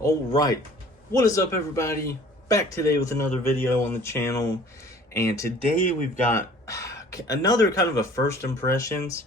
Alright, what is up everybody? Back today with another video on the channel, and today we've got another kind of a first impressions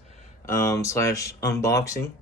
slash unboxing.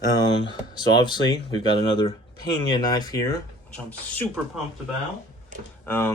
So obviously we've got another Pena knife here, which I'm super pumped about.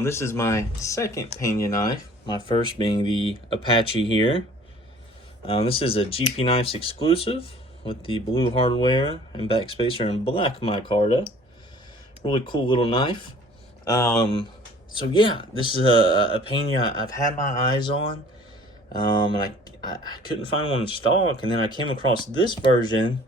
This is my second Pena knife, my first being the Apache here. This is a GP Knives exclusive with the blue hardware and backspacer and black micarta. Really cool little knife. So yeah, this is a Pena I've had my eyes on, and I couldn't find one in stock, and then I came across this version,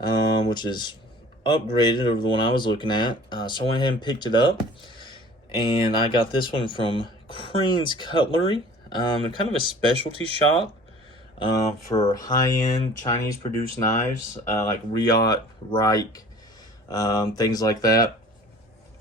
which is upgraded over the one I was looking at. So I went ahead and picked it up, and I got this one from Crane's Cutlery, kind of a specialty shop for high-end Chinese-produced knives, like Riot, Reich, things like that.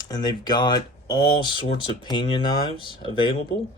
And they've got all sorts of Pena knives available,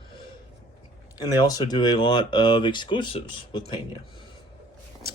and they also do a lot of exclusives with Pena.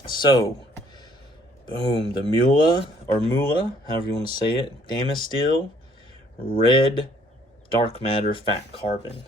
So, boom, the mula, however you want to say it, damasteel, red, dark matter, fat carbon.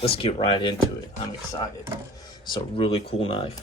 Let's get right into it. I'm excited. It's a really cool knife.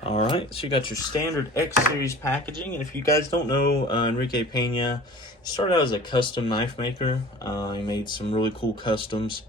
Alright, so you got your standard X-Series packaging, and if you guys don't know, Enrique Pena started out as a custom knife maker. He made some really cool customs,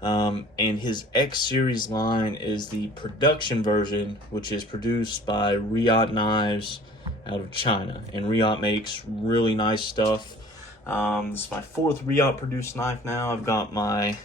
and his X-Series line is the production version, which is produced by Riot Knives out of China, and Riot makes really nice stuff. This is my fourth Riot produced knife now. I've got my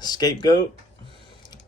Scapegoat,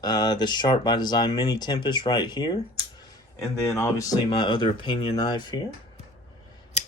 the Sharp by Design Mini Tempest right here, and then obviously my other Pena knife here.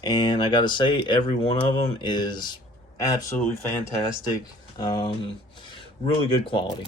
And I gotta say, every one of them is absolutely fantastic. Really good quality.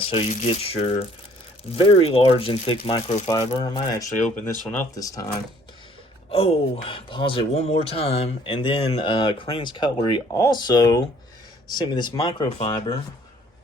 So you get your very large and thick microfiber. I might actually open this one up this time. Oh, pause it one more time. And then Crane's Cutlery also sent me this microfiber,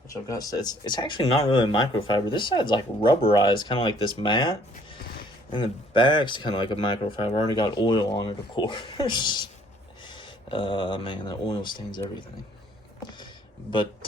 which I've got. It's actually not really a microfiber. This side's like rubberized, kind of like this mat. And the back's kind of like a microfiber. Already got oil on it, of course. Man, that oil stains everything. But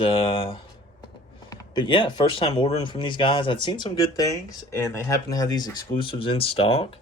yeah, first time ordering from these guys. I'd seen some good things, and they happen to have these exclusives in stock.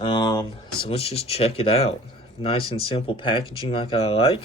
So let's just check it out. Nice and simple packaging like I like.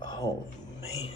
Oh, man.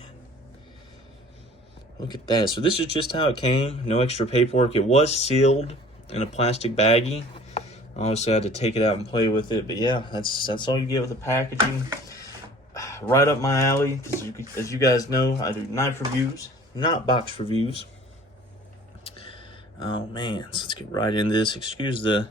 Look at that. So this is just how it came. No extra paperwork. It was sealed in a plastic baggie. Obviously I had to take it out and play with it, but yeah, that's all you get with the packaging. Right up my alley, because as you guys know, I do knife reviews, not box reviews. Oh man, so let's get right into this. Excuse the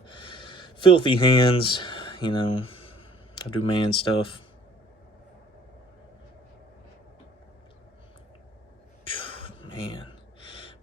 filthy hands, you know, I do man stuff. Man.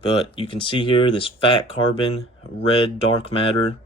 But you can see here this fat carbon, red dark matter.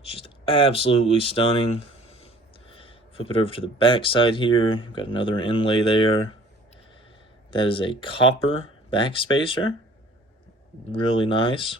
It's just absolutely stunning. Flip it over to the back side here. You've got another inlay there. That is a copper backspacer. Really nice.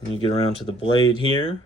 And you get around to the blade here.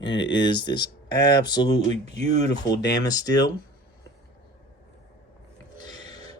And it is this absolutely beautiful damasteel.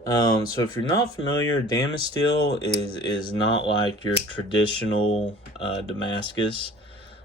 So if you're not familiar, damasteel is not like your traditional Damascus,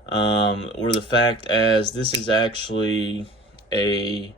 or the fact as this is actually a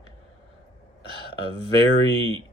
very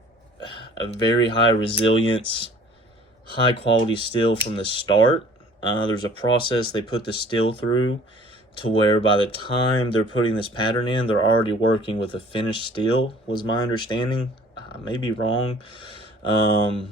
high resilience, high quality steel from the start. There's a process they put the steel through to where by the time they're putting this pattern in, they're already working with a finished steel, was my understanding. I may be wrong, but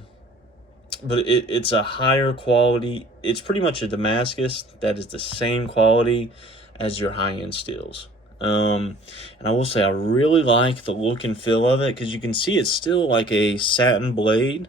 it's a higher quality. It's pretty much a Damascus that is the same quality as your high-end steels. And I will say I really like the look and feel of it, because you can see it's still like a satin blade,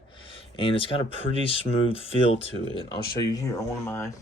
and it's got a pretty smooth feel to it. I'll show you here on one of my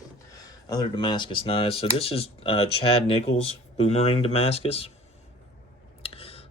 other Damascus knives. So this is Chad Nichols Boomerang Damascus.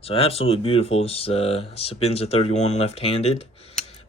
So absolutely beautiful. This Sapienza 31 left-handed.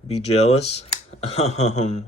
Be jealous.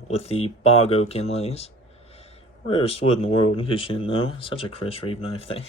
With the bog oak inlays. Rarest wood in the world, in case you didn't know. Such a Chris Reeve knife thing.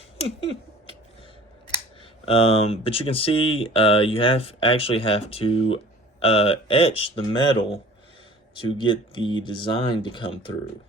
But you can see you actually have to etch the metal to get the design to come through.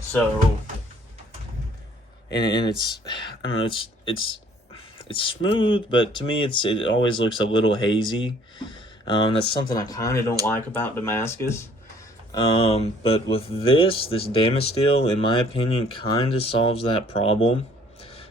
So, and it's, I don't know, it's smooth, but to me it always looks a little hazy. That's something I kind of don't like about Damascus. But with this damasteel, in my opinion, kind of solves that problem.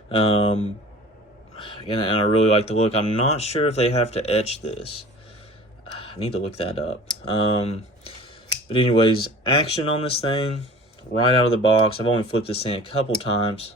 Again, and I really like the look. I'm not sure if they have to etch this. I need to look that up. But anyways, action on this thing right out of the box. I've only flipped this thing a couple times.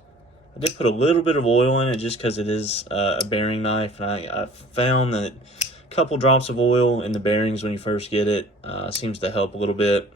I did put a little bit of oil in it just because it is a bearing knife, and I found that a couple drops of oil in the bearings when you first get it seems to help a little bit.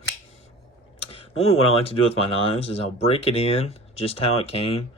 Normally what I like to do with my knives is I'll break it in just how it came,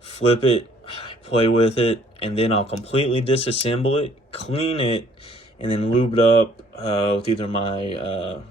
flip it, play with it, and then I'll completely disassemble it, clean it, and then lube it up with either my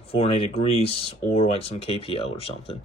fluorinated grease or like some KPL or something.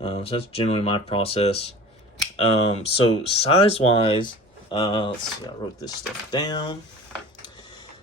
So that's generally my process. So size-wise, let's see, I wrote this stuff down.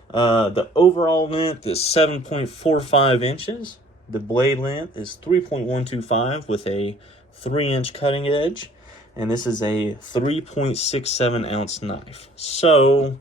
The overall length is 7.45 inches. The blade length is 3.125 with a 3-inch cutting edge. And this is a 3.67 ounce knife. So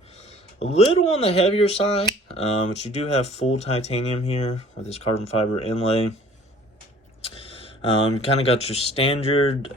a little on the heavier side, but you do have full titanium here with this carbon fiber inlay. You kind of got your standard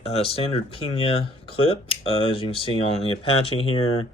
Pena clip, as you can see on the Apache here,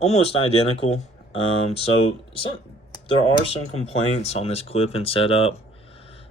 almost identical. So there are some complaints on this clip and setup.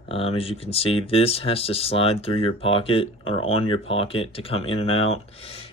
As you can see, this has to slide through your pocket or on your pocket to come in and out.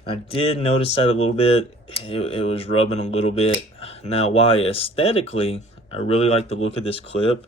I did notice that a little bit. It was rubbing a little bit. Now, why aesthetically, I really like the look of this clip.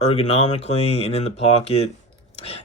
Ergonomically and in the pocket,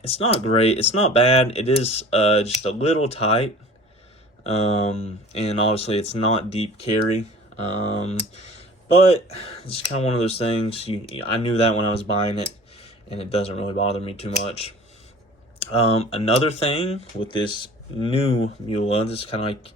it's not great. It's not bad. It is just a little tight. And obviously it's not deep carry. But it's kind of one of those things. I knew that when I was buying it, and it doesn't really bother me too much. Another thing with this new Mula, this is kind of like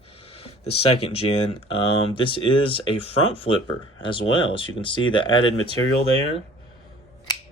the second gen. This is a front flipper as well. So you can see the added material there,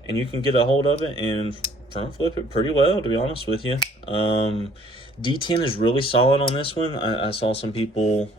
and you can get a hold of it and front flip it pretty well, to be honest with you. D10 is really solid on this one. I saw some people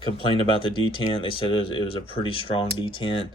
complain about the D10. They said it was a pretty strong D10.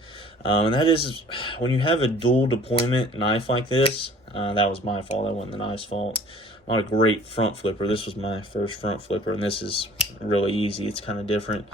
And that is, when you have a dual deployment knife like this, that was my fault. That wasn't the knife's fault. Not a great front flipper. This was my first front flipper, and this is really easy. It's kind of different.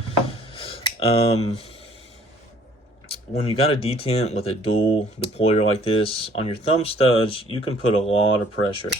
When you got a D10 with a dual deployer like this, on your thumb studs, you can put a lot of pressure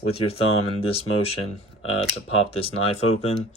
with your thumb in this motion to pop this knife open.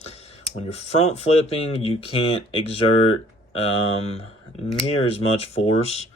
When you're front flipping, you can't exert near as much force.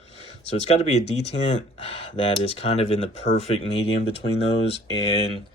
So it's got to be a D10 that is kind of in the perfect medium between those. And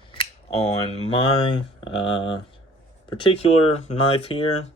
on my particular knife here,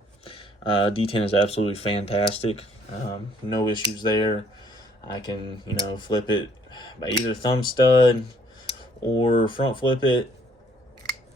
D10 is absolutely fantastic. No issues there. I can, flip it by either thumb stud or front flip it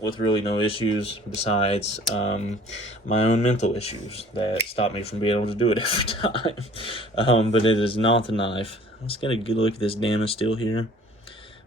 with really no issues, besides my own mental issues that stop me from being able to do it every time. But it is not the knife. Let's get a good look at this damasteel here.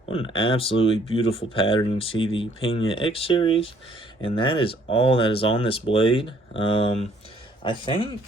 What an absolutely beautiful pattern. You can see the Pena X series, and that is all that is on this blade. I think,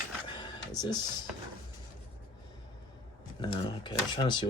is this, no, okay, I'm trying to see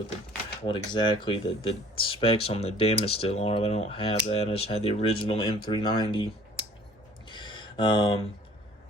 what exactly the specs on the damasteel are, but I don't have that. I just had the original M390.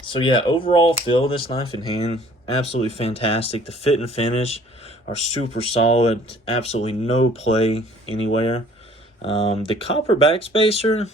So yeah, overall feel of this knife in hand, absolutely fantastic. The fit and finish are super solid, absolutely no play anywhere. The copper backspacer,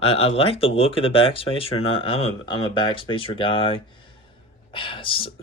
I like the look of the backspacer, and I'm a backspacer guy.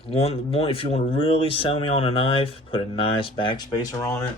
One, if you want to really sell me on a knife, put a nice backspacer on it.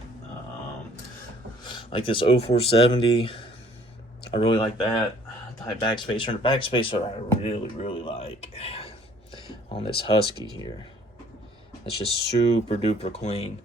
Like this 0470, I really like that type backspacer. And the backspacer I really like on this Husky here. It's just super duper clean.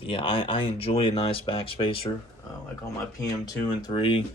Yeah, I enjoy a nice backspacer. Like on my PM2 and 3,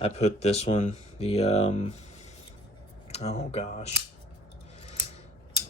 I put this one, the, oh gosh.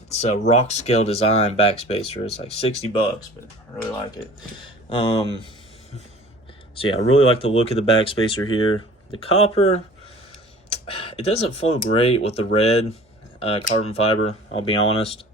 It's a rock scale design backspacer. It's like $60, but I really like it. So yeah, I really like the look of the backspacer here. The copper, it doesn't flow great with the red carbon fiber, I'll be honest.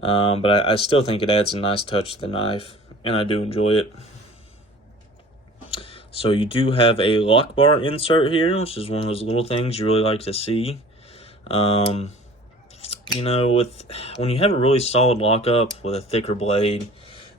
But I still think it adds a nice touch to the knife, and I do enjoy it. So you do have a lock bar insert here, which is one of those little things you really like to see. You know, when you have a really solid lockup with a thicker blade,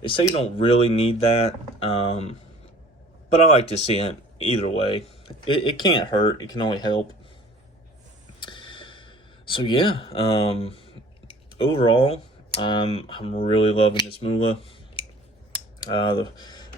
they say you don't really need that. But I like to see it either way. It can't hurt. It can only help. So yeah, overall, I'm really loving this mula.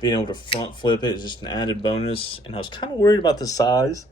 Being able to front flip it is just an added bonus, and I was kind of worried about the size.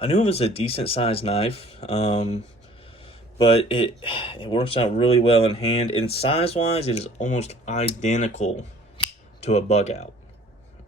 I knew it was a decent sized knife, but it works out really well in hand, and size wise it is almost identical to a bug out.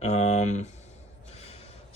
So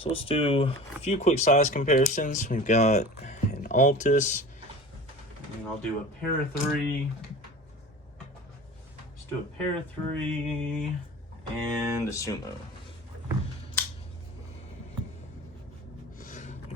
let's do a few quick size comparisons. We've got an Altus, and I'll do a pair of 3. Let's do a pair of 3 and a Sumo.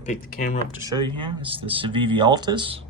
Pick the camera up to show you here. It's the Civivi Altus.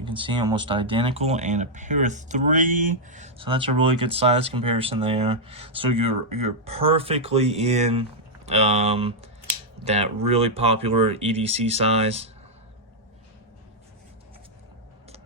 You can see almost identical, and a pair of 3. So that's a really good size comparison there. So you're perfectly in that really popular EDC size.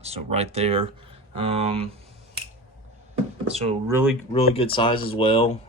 So right there. So really good size as well.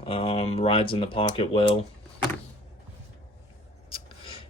Rides in the pocket well.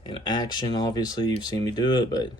In action, obviously, you've seen me do it, but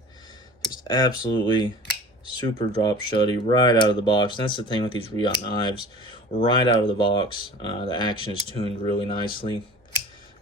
just absolutely super drop shutty right out of the box. And that's the thing with these Riot knives. Right out of the box, the action is tuned really nicely.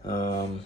So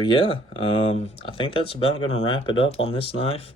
yeah, I think that's about going to wrap it up on this knife.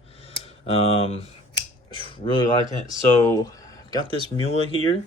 Really like it. So I've got this mula here.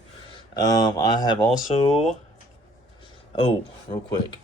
I have also, real quick,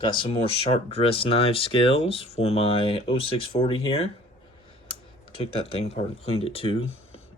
got some more sharp dress knife scales for my 0640 here. Took that thing apart and cleaned it too.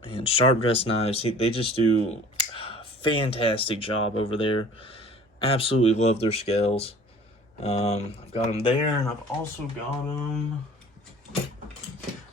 And sharp dress knives, they just do a fantastic job over there. Absolutely love their scales. I've got them there, and I've also got them.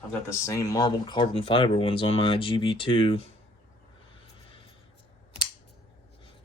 I've got the same marbled carbon fiber ones on my GB2.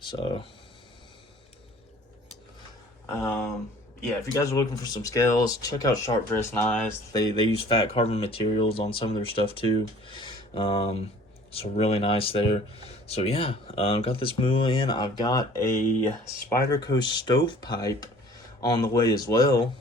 So, yeah, if you guys are looking for some scales, check out Sharp Dress Knives. They use fat carbon materials on some of their stuff too. So really nice there. So yeah, I've got this mula in. I've got a Spyderco stovepipe on the way as well.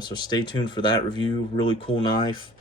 So stay tuned for that review. Really cool knife.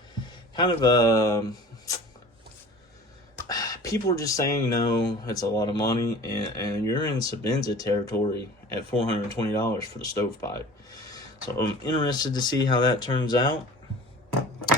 Kind of people are just saying, you know, it's a lot of money, and you're in Sabenza territory at $420 for the stovepipe. So I'm interested to see how that turns out.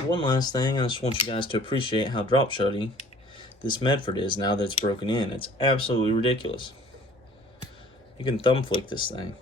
One last thing, I just want you guys to appreciate how drop shutty this Medford is now that it's broken in. It's absolutely ridiculous. You can thumb flick this thing.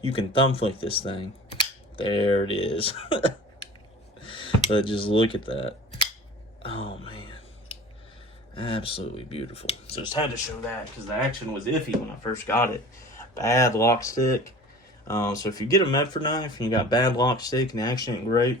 You can thumb flick this thing. There it is. But just look at that. Oh man, absolutely beautiful. So just had to show that because the action was iffy when I first got it. Bad lock stick. So if you get a Medford knife and you got bad lock stick and the action ain't great,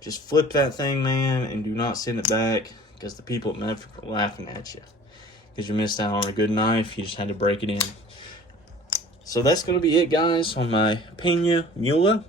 just flip that thing, man, and do not send it back, because the people at Medford are laughing at you because you missed out on a good knife. You just had to break it in. So that's gonna be it, guys, on my Pena mula,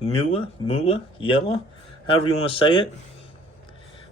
yellow, however you want to say it.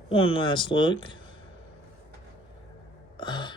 One last look.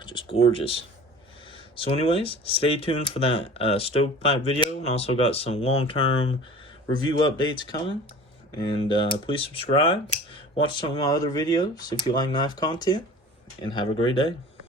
Just gorgeous. So anyways, stay tuned for that stovepipe video, and also got some long-term review updates coming. And please subscribe, watch some of my other videos if you like knife content, and have a great day.